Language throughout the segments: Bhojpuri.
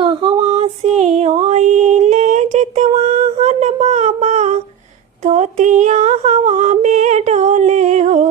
कहवा से आइले जितवाहन बाबा, धोतिया हवा में डोले हो।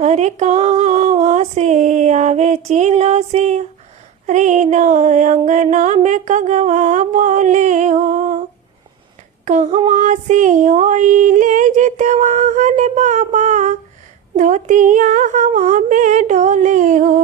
अरे कहवा से आवे चिलो से, रे न अंगना में कगवा बोले हो। कहवा से आइले जितवाहन बाबा, धोतिया हवा में डोले हो।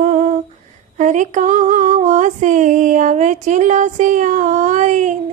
अरे कहवा से आवे चिलो से आरीन,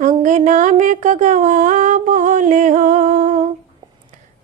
अंगना में कगवा बोले हो।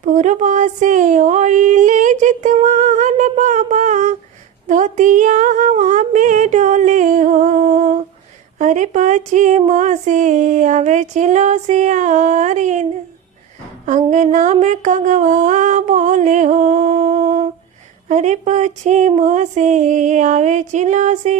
पूर्वा से आइले जितवाहन बाबा, धोतिया हवा में डोले हो। अरे पश्चिम से आवे चिलो से आरीन, अंगना में कगवा बोले हो। अरे पश्चिम से आवे चिलो से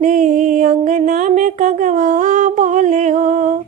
ने अंगना में कगवा बोले हो।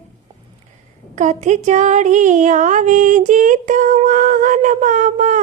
कथी चढ़ी आवे जितवाहन बाबा,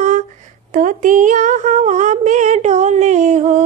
धोतिया हवा में डोले हो।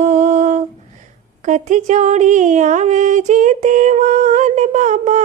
कथी चढ़ी आवे जितवाहन बाबा,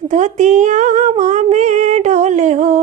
धोतिया हवा में डोले हो।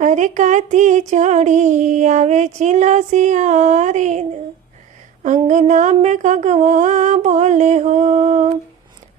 अरे कथी चढ़ी आवे चिलो से आरीन, अंगना में कगवा बोले हो।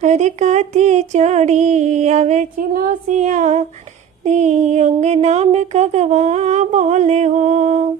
अरे कथी चढ़ी आवे चिलो से आरीन, अंगना में कगवा बोले हो।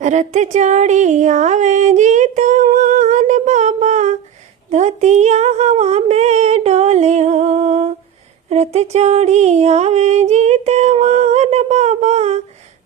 रथ चढ़ी आवे जितवाहन बाबा, धोतिया हवा में डोले हो। रथ चढ़ी आवे जितवाहन बाबा,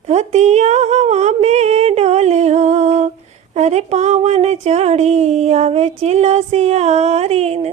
धोतिया हवा में डोले हो। अरे पावन चढ़ी आवे चिलो से आरीन,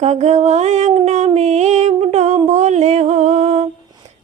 कगवा अंगना में बोले हो।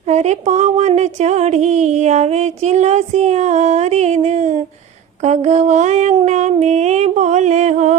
अरे पावन चढ़ी आवे चिलो से आरीन, कगवा अंगना में बोले हो।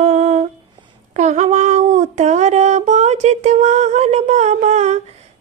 कहवा उतर जितवाहन बाबा,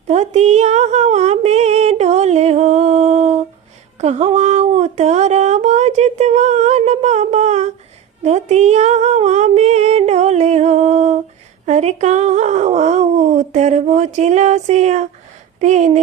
धोतिया हवा में डोले हो। कहवा उतर जितवाहन बाबा, धोतिया हवा में डोले हो। अरे कहवा उतर चिलो से आरीन,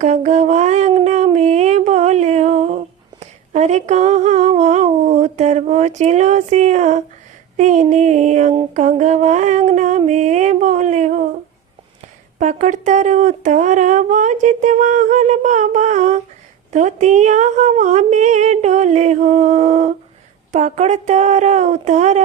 कगवा अंगना में बोले हो। अरे कहवा उतर चिलो से आरीन, कगवा अंगना में बोले हो। पकड़ तर उतर जितवाहन बाबा, धोतिया हवा में डोले हो। पकड़ तर उतर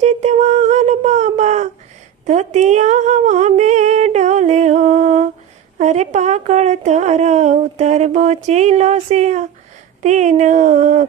जितवाहन बाबा, धोतिया हवा में डोले हो। अरे पकड़ तर उतर चिलो से आरीन,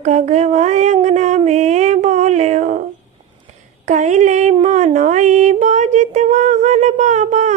कगवा अंगना में बोले हो। कैले मनई जितवाहन बाबा,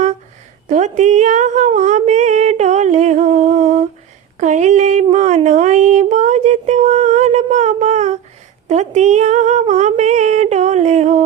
धोतिया हवा में डोले हो। कैले मनई जितवाहन बाबा, धोतिया हवा में डोले हो।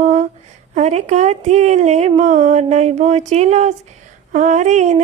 अरे कथी ले मनई चिलो से आरीन,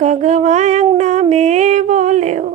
कगवा अंगना में बोले हो।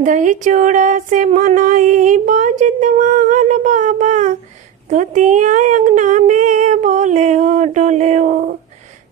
दही चूड़ा से मनई जितवाहन बाबा, धोतिया अंगना में बोले हो डोले हो।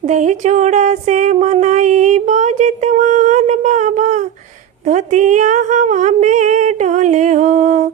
दही चूड़ा से मनई जितवाहन बाबा, धोतिया हवा में डोले हो।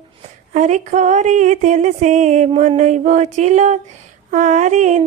अरे खरी तेल से मनई चिलो आरीन,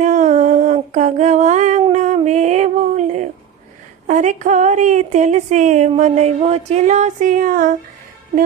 कगवा अंगना में बोले हो। अरे खरी तेल से मनई चिलो से आरीन,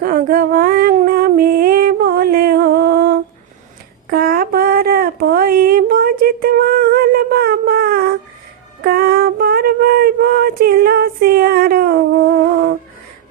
कगवा अंगना में बोले हो। काबर पई जितवाहन बाबा, काबर चिलो से आरो हो।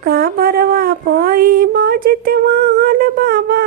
काबरवा पई जितवाहन बाबा,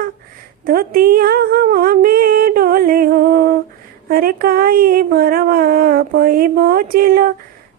धोतिया हवा में डोले हो। अरे काई बरवा पई चिलो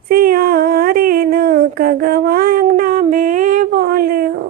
से आरीन, कगवा अंगना में बोले हो।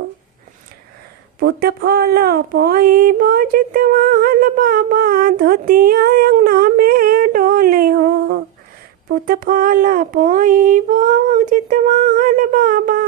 पुत फल पई जितवाहन बाबा, धोतिया अंगना में डोले हो। पुत फल पई जितवाहन बाबा,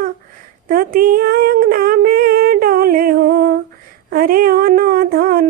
धोतिया अंगना में डोले हो। अरे अन धन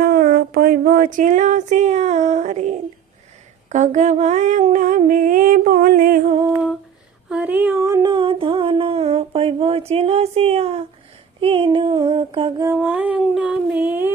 पैब चिलसियारिन कगवा अंगना में बोले हो। अरे अन धन पैब चिलसियारिन कगवा अंगना में